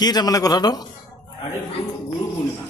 কি তাৰমানে কথাটো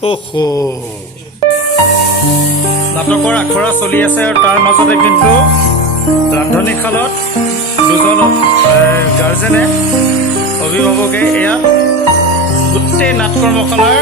অ'হো নাটকৰ আখৰা চলি আছে আৰু তাৰ মাজতে কিন্তু ৰান্ধনীশালত দুজন গাৰ্জেনে অভিভাৱকে ইয়াত গোটেই নাট কৰ্মশালাৰ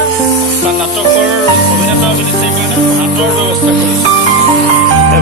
বা নাটকৰ অভিনেতা অভিনেত্ৰীৰ কাৰণে ভাতৰ ব্যৱস্থা কৰিছে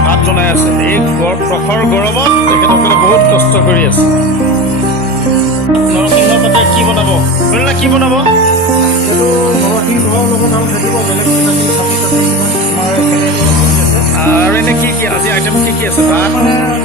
ভাত বনাই আছে এই প্ৰখৰ গৰমত তেখেতসকলে বহুত কষ্ট কৰি আছে নৰসিংহ পাতে কি বনাব শুনিলা কি বনাব আৰু এনে কি কি আজি আইটেম কি কি আছে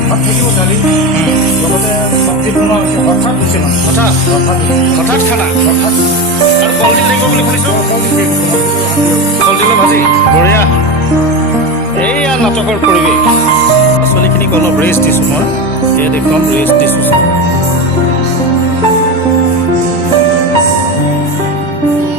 ভাত থাকিব দালি লগতে চব্জি বনোৱা হৈছে হঠাৎ খানা আৰু কলডিল লাগিব বুলি শুনিছোঁ কলডিলৰ ভাজি বঢ়িয়া এইয়া নাটকৰ পৰিৱেশ ছোৱালীখিনিক অলপ ৰেষ্ট দিছোঁ মই এয়া দেখুৱাম ৰেষ্ট দিছোঁ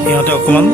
সিহঁতে অকণমান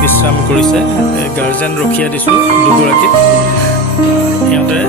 বিশ্ৰাম কৰিছে গাৰ্জেন ৰখিয়া দিছোঁ দুগৰাকীক সিহঁতে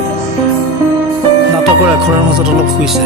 নাটকৰ আখৰাৰ মাজত অলপ শুইছে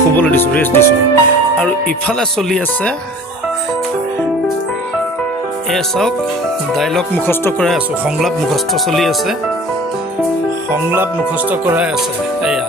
শুবলৈ দিছোঁ ৰেষ্ট দিছোঁ আৰু ইফালে চলি আছে এয়া চাওক ডাইলগ মুখস্থ কৰাই আছোঁ সংলাপ মুখস্থ চলি আছে সংলাপ মুখস্থ কৰাই আছে এয়া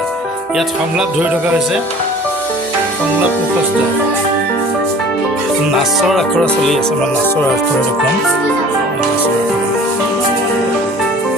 ইয়াত সংলাপ ধৰি থকা হৈছে সংলাপ মুখস্থ নাচৰ আখৰা চলি আছে মই নাচৰ আখৰা দেখুৱাম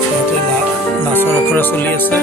সিহঁতে নাচৰ আখৰা চলি আছে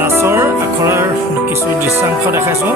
নাচৰ আখৰাৰ কিছু দৃশ্যাংশ দেখাইছোঁ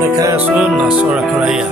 দেখাই আছোঁ নাচৰ আখৰা এয়া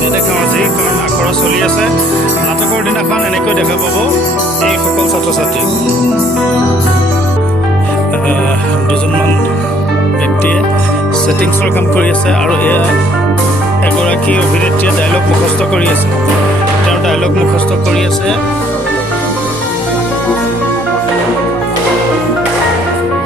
নেদেখাওঁ আজি কাৰণ আখৰা চলি আছে নাটকৰ দিনাখন এনেকৈ দেখা পাব এইসকল ছাত্ৰ ছাত্ৰী দুজনমান ব্যক্তিয়ে ছেটিংছৰ কাম কৰি আছে আৰু এয়া এগৰাকী অভিনেত্ৰীয়ে ডাইলগ মুখস্থ কৰি আছে তেওঁ ডাইলগ মুখস্থ কৰি আছে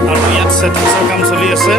আৰু ইয়াত ছেটিংছৰ কাম চলি আছে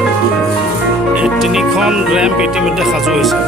এই তিনিখন ৰেম্প ইতিমধ্যে সাজু হৈছে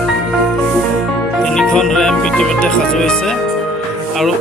তিনিখন ৰেম্প ইতিমধ্যে সাজু হৈছে আৰু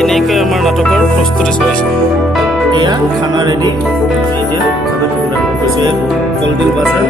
এনেকৈ আমাৰ নাটকৰ প্ৰস্তুতি চলিছে এয়া খানা ৰেডি এতিয়া খানা কৈছোঁ কলডিল বাজাৰ